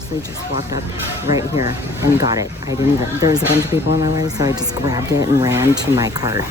seriously just walked up right here and got it. I didn't even, there was a bunch of people in my way, so I just grabbed it and ran to my cart.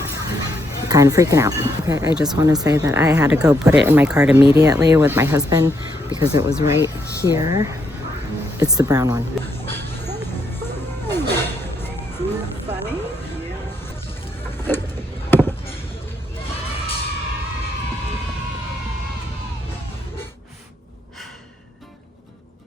Kind of freaking out. Okay, I just want to say that I had to go put it in my cart immediately with my husband because it was right here. It's the brown one. Funny?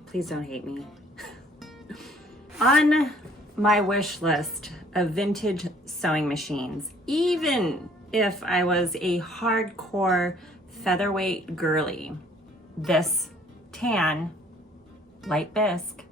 Please don't hate me. On my wish list of vintage sewing machines, even if I was a hardcore featherweight girly, this tan light bisque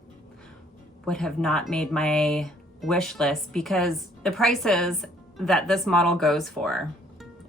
would have not made my wish list because the prices that this model goes for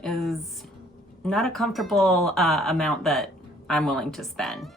is not a comfortable amount that I'm willing to spend.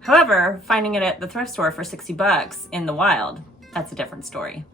However, finding it at the thrift store for 60 bucks in the wild, that's a different story.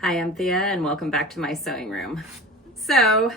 Hi, I'm Thea and welcome back to my sewing room. So,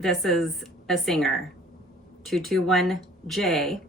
this is a Singer 221J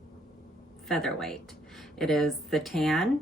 Featherweight. It is the tan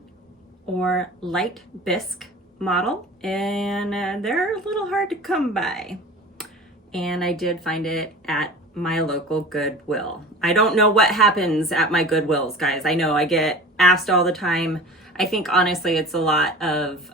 or light bisque model and they're a little hard to come by. And I did find it at my local Goodwill. I don't know what happens at my Goodwills, guys. I know I get asked all the time. I think honestly it's a lot of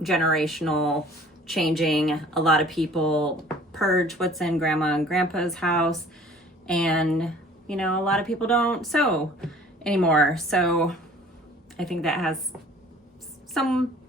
generational changing. A lot of people purge what's in grandma and grandpa's house, and you know, a lot of people don't sew anymore. So I think that has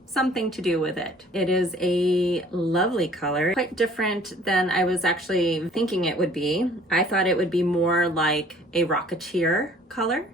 something to do with it. It is a lovely color, quite different than I was actually thinking it would be. I thought it would be more like a Rocketeer color.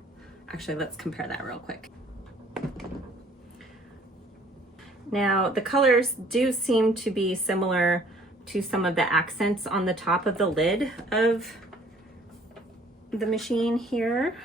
Actually, let's compare that real quick. Now, the colors do seem to be similar to some of the accents on the top of the lid of the machine here.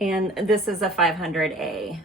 And this is a 500A.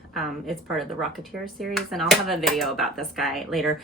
It's part of the Rocketeer series, and I'll have a video about this guy later.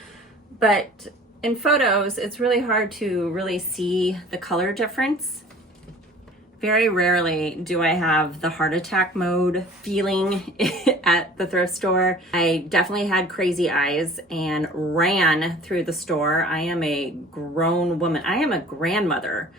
But in photos, it's really hard to really see the color difference. Very rarely do I have the heart attack mode feeling at the thrift store. I definitely had crazy eyes and ran through the store. I am a grown woman. I am a grandmother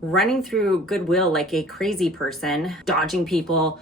running through Goodwill like a crazy person, dodging people,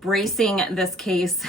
bracing this case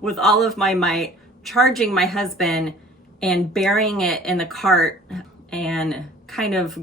with all of my might, charging my husband and burying it in the cart and kind of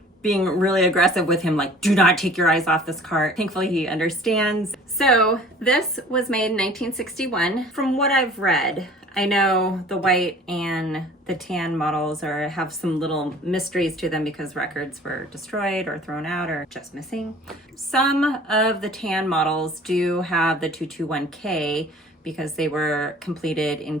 being really aggressive with him, like, do not take your eyes off this cart. Thankfully, he understands. So this was made in 1961. From what I've read, I know the white and the tan models have some little mysteries to them because records were destroyed or thrown out or just missing. Some of the tan models do have the 221K because they were completed in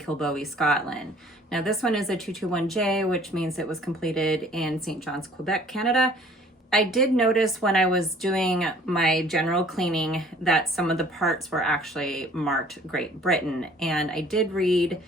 Kilbowie, Scotland. Now this one is a 221J, which means it was completed in St. John's, Quebec, Canada. I did notice when I was doing my general cleaning that some of the parts were actually marked Great Britain. And I did read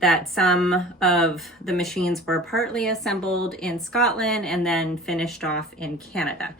that some of the machines were partly assembled in Scotland and then finished off in Canada.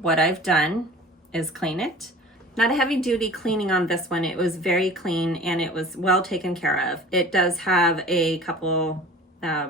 What I've done is clean it. Not a heavy duty cleaning on this one. It was very clean and it was well taken care of. It does have a couple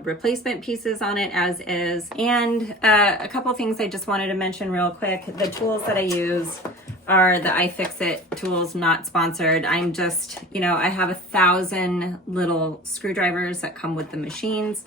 replacement pieces on it as is. And a couple things I just wanted to mention real quick. The tools that I use are the iFixit tools, not sponsored. I'm just, you know, I have 1,000 little screwdrivers that come with the machines.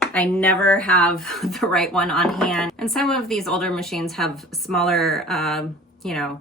I never have the right one on hand. And some of these older machines have smaller, you know,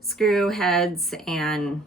screw heads and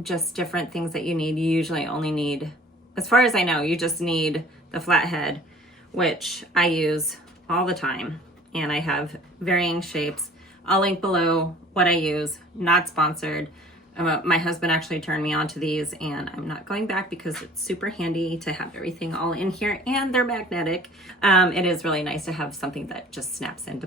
just different things that you need. You usually only need, as far as I know, you just need the flathead, which I use all the time. And I have varying shapes. I'll link below what I use, not sponsored. My husband actually turned me on to these and I'm not going back because it's super handy to have everything all in here and they're magnetic. It is really nice to have something that just snaps into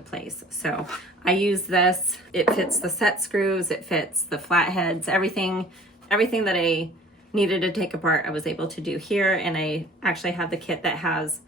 place. So I use this. It fits the set screws, it fits the flatheads, everything that I needed to take apart, I was able to do here. And I actually have the kit that has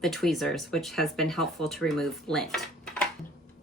the tweezers, which has been helpful to remove lint.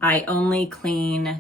I only clean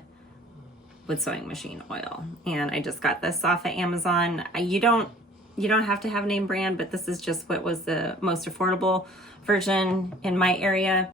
with sewing machine oil, and I just got this off of Amazon. You don't have to have name brand, but this is just what was the most affordable version in my area.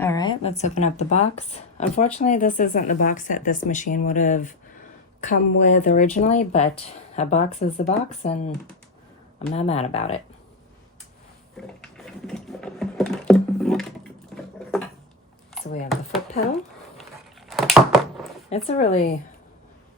All right, let's open up the box. Unfortunately, this isn't the box that this machine would have come with originally, but a box is a box, and I'm not mad about it. So we have the foot pedal. It's a really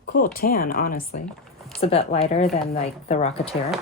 cool tan, honestly. It's a bit lighter than like the Rocketeer.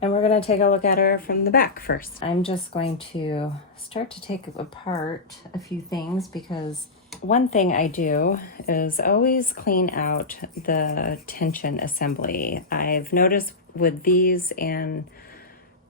And we're gonna take a look at her from the back first. I'm just going to start to take apart a few things, because one thing I do is always clean out the tension assembly. I've noticed with these and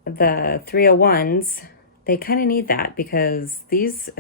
the 301s, they kind of need that, because these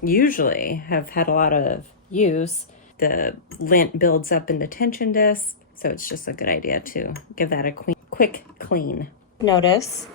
usually have had a lot of use. The lint builds up in the tension disc, so it's just a good idea to give that a quick clean. Notice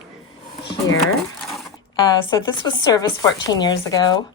here, so this was serviced 14 years ago.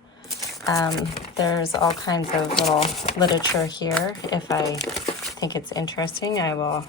There's all kinds of little literature here. If I think it's interesting, I will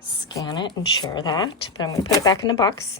scan it and share that, but I'm going to put it back in the box.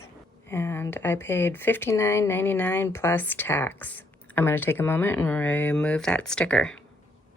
And I paid $59.99 plus tax. I'm going to take a moment and remove that sticker.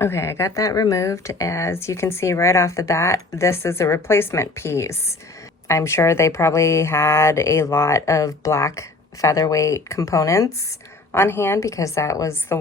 Okay, I got that removed. As you can see right off the bat, this is a replacement piece. I'm sure they probably had a lot of black Featherweight components on hand, because that was the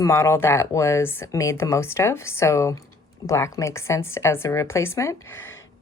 model that was made the most of. So black makes sense as a replacement.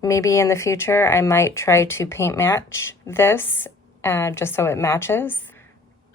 Maybe in the future, I might try to paint match this just so it matches.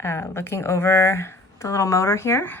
Looking over the little motor here.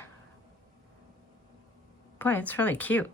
Boy, it's really cute.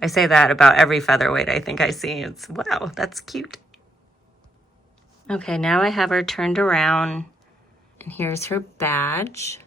I say that about every Featherweight I think I see. It's, wow, that's cute. Okay, now I have her turned around, and here's her badge.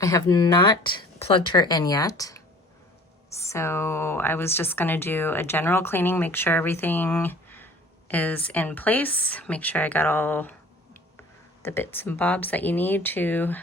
I have not plugged her in yet. So I was just gonna do a general cleaning, make sure everything is in place, make sure I got all the bits and bobs that you need to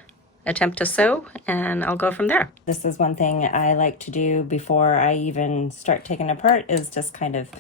attempt to sew, and I'll go from there. This is one thing I like to do before I even start taking it apart, is just kind of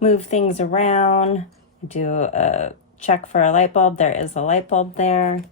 move things around, do a check for a light bulb. There is a light bulb there.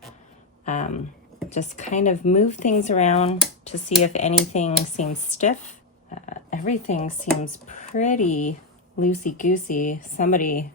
Just kind of move things around to see if anything seems stiff. Everything seems pretty loosey-goosey. Somebody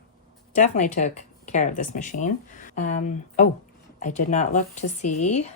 definitely took care of this machine. Oh, I did not look to see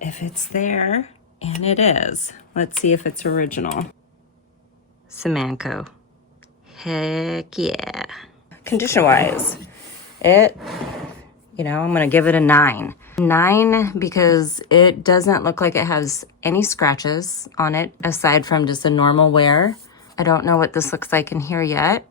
if it's there, and it is. Let's see if it's original. Semanco. Heck yeah. Condition-wise, I'm gonna give it a 9. 9 because it doesn't look like it has any scratches on it aside from just a normal wear. I don't know what this looks like in here yet,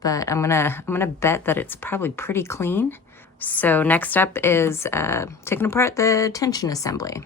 but I'm gonna bet that it's probably pretty clean. So next up is taking apart the tension assembly.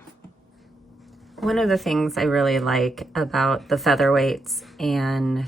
One of the things I really like about the Featherweights and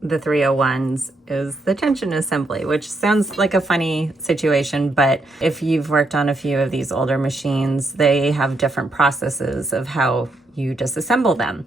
the 301s is the tension assembly, which sounds like a funny situation, but if you've worked on a few of these older machines, they have different processes of how you disassemble them.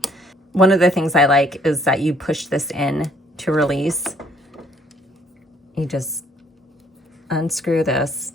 One of the things I like is that you push this in to release. You just unscrew this.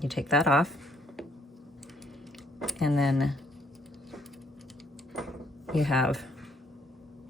You take that off. And then you have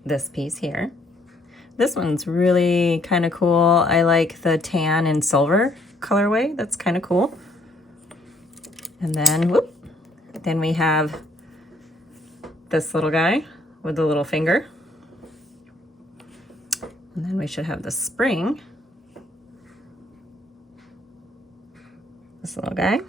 this piece here. This one's really kind of cool. I like the tan and silver colorway. That's kind of cool. And then, then we have this little guy with the little finger. And then we should have the spring. This little guy.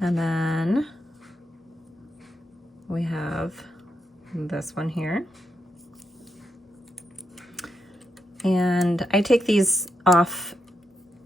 And then we have this one here. And I take these off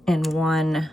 in one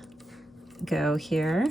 go here.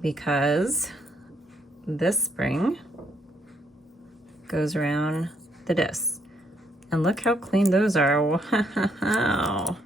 because this spring goes around the disc. And look how clean those are. Wow.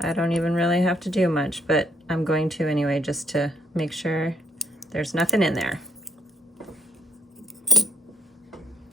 I don't even really have to do much, but I'm going to anyway, just to make sure there's nothing in there.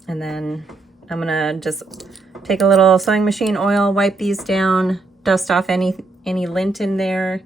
And then I'm gonna just take a little sewing machine oil, wipe these down, dust off any lint in there,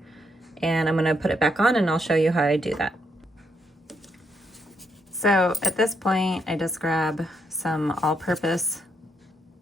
and I'm gonna put it back on and I'll show you how I do that. So at this point, I just grab some all-purpose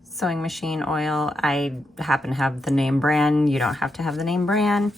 sewing machine oil. I happen to have the name brand. You don't have to have the name brand.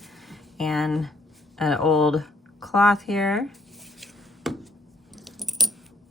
And an old cloth here.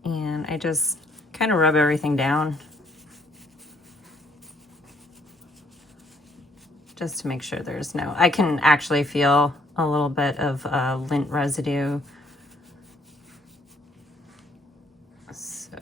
And I just kind of rub everything down, just to make sure there's no, I can actually feel a little bit of lint residue. So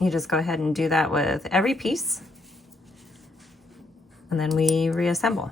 you just go ahead and do that with every piece, and then we reassemble.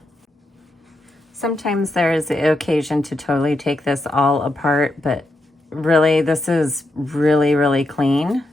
Sometimes there is the occasion to totally take this all apart, but really this is really, really clean.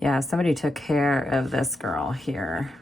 Yeah, somebody took care of this girl here.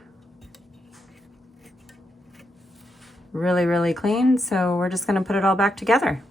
Really, really clean, so we're just gonna put it all back together.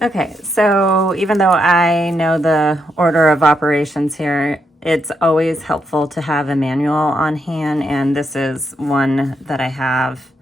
Okay, so even though I know the order of operations here, it's always helpful to have a manual on hand, and this is one that I have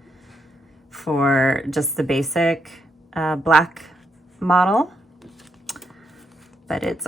for just the basic black model. But it's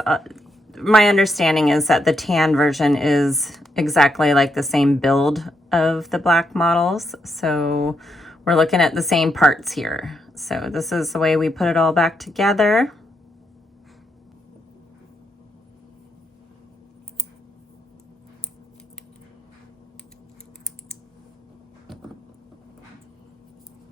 my understanding is that the tan version is exactly like the same build of the black models, so we're looking at the same parts here. So this is the way we put it all back together.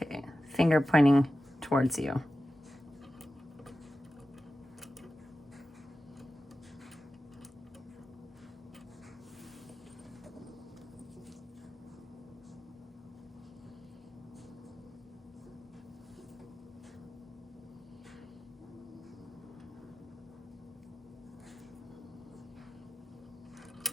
Okay, finger pointing towards you.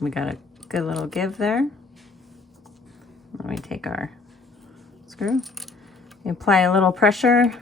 We got a good little give there. Let me take our screw. We apply a little pressure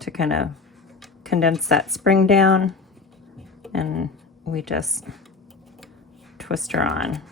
to kind of condense that spring down, and we just twist her on.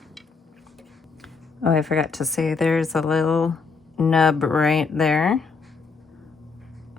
Oh, I forgot to say there's a little nub right there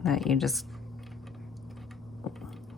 that you just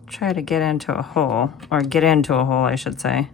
try to get into a hole, or get into a hole, I should say.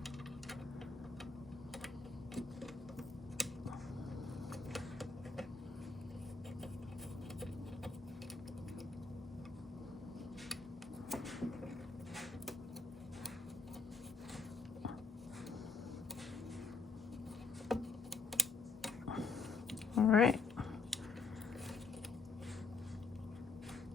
All right.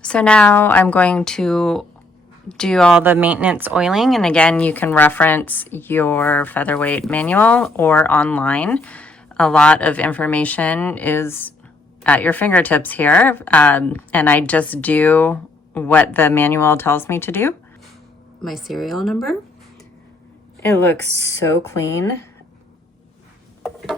So now I'm going to do all the maintenance oiling. And again, you can reference your Featherweight manual or online. A lot of information is at your fingertips here. And I just do what the manual tells me to do. My serial number. It looks so clean.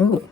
Ooh.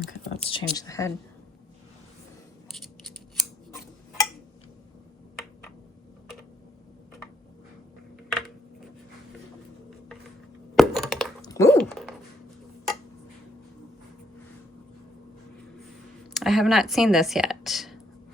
Okay, let's change the head. Ooh. I have not seen this yet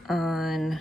on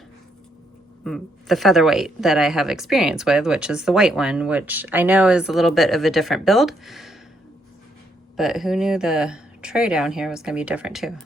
the Featherweight that I have experience with, which is the white one, which I know is a little bit of a different build, but who knew the tray down here was going to be different too.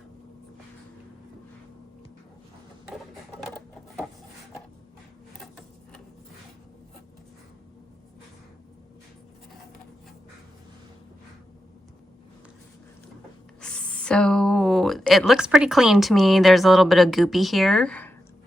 So it looks pretty clean to me. There's a little bit of goopy here.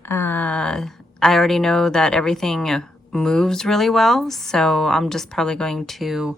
I already know that everything moves really well, so I'm just probably going to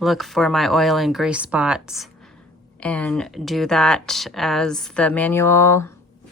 look for my oil and grease spots and do that as the manual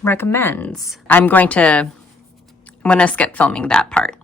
recommends. I'm going to skip filming that part.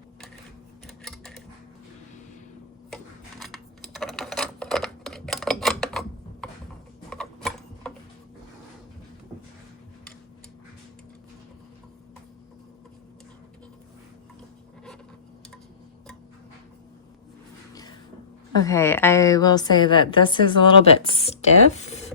Okay, I will say that this is a little bit stiff.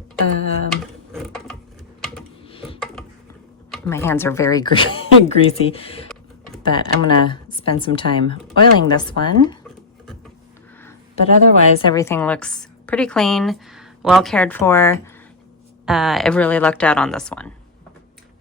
My hands are very greasy, but I'm gonna spend some time oiling this one. But otherwise, everything looks pretty clean, well cared for. I really lucked out on this one.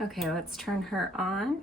Okay, let's turn her on.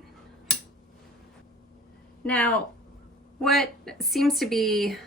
Now, what seems to be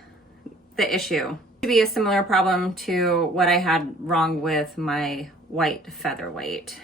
the issue to be a similar problem to what I had wrong with my white Featherweight.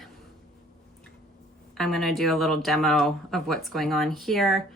I'm going to do a little demo of what's going on here.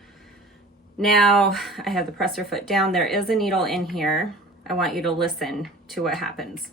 Now I have the presser foot down. There is a needle in here. I want you to listen to what happens.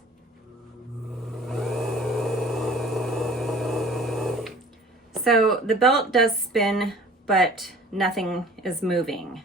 So the belt does spin, but nothing is moving.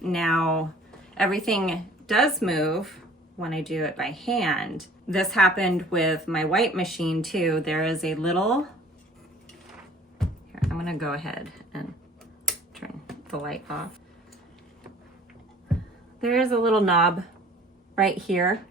Now everything does move when I do it by hand. This happened with my white machine too. There is a little, here, I'm gonna go ahead and turn the light off. There is a little knob right here.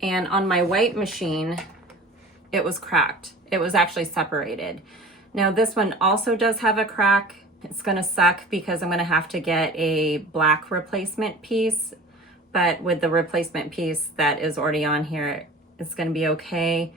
And on my white machine, it was cracked. It was actually separated. Now this one also does have a crack. It's gonna suck because I'm gonna have to get a black replacement piece. But with the replacement piece that is already on here, it's going to be okay.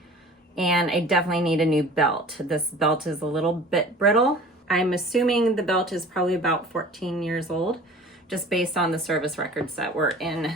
And I definitely need a new belt. This belt is a little bit brittle. I'm assuming the belt is probably about 14 years old, just based on the service records that were in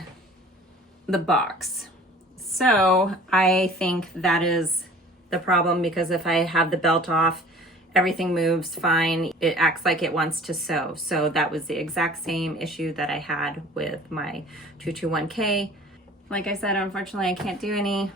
the box. So I think that is the problem, because if I have the belt off, everything moves fine. It acts like it wants to sew. So that was the exact same issue that I had with my 221K. Like I said, unfortunately, I can't do any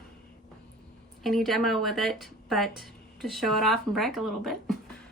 demo with it, but just show it off and brag a little bit.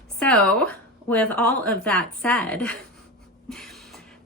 So with all of that said,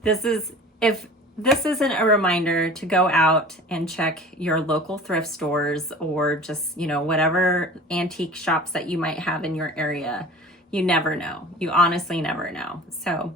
if this isn't a reminder to go out and check your local thrift stores, or just, whatever antique shops that you might have in your area. You never know. You honestly never know. So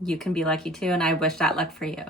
you can be lucky too, and I wish that luck for you.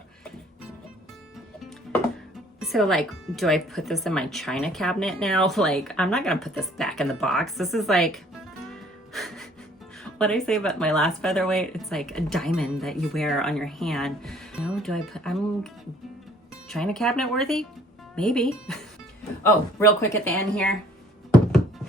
So do I put this in my china cabinet now? I'm not gonna put this back in the box. This is what I say about my last Featherweight, it's like a diamond that you wear on your hand. I'm china cabinet worthy? Maybe. Oh, real quick at the end here.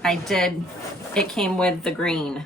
It came with the green.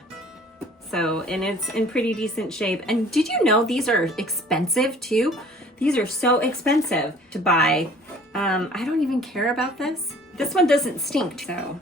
So, and it's in pretty decent shape. And did you know these are expensive too? These are so expensive to buy. I don't even care about this. This one doesn't stink, so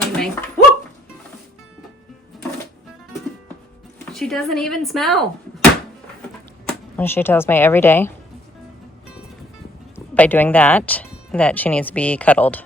anyway. Whoop! She doesn't even smell. And she tells me every day by doing that she needs to be cuddled.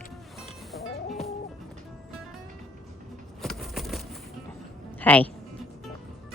Hi.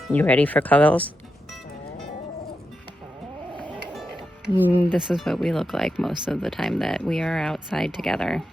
You ready for cuddles? This is what we look like most of the time that we are outside together.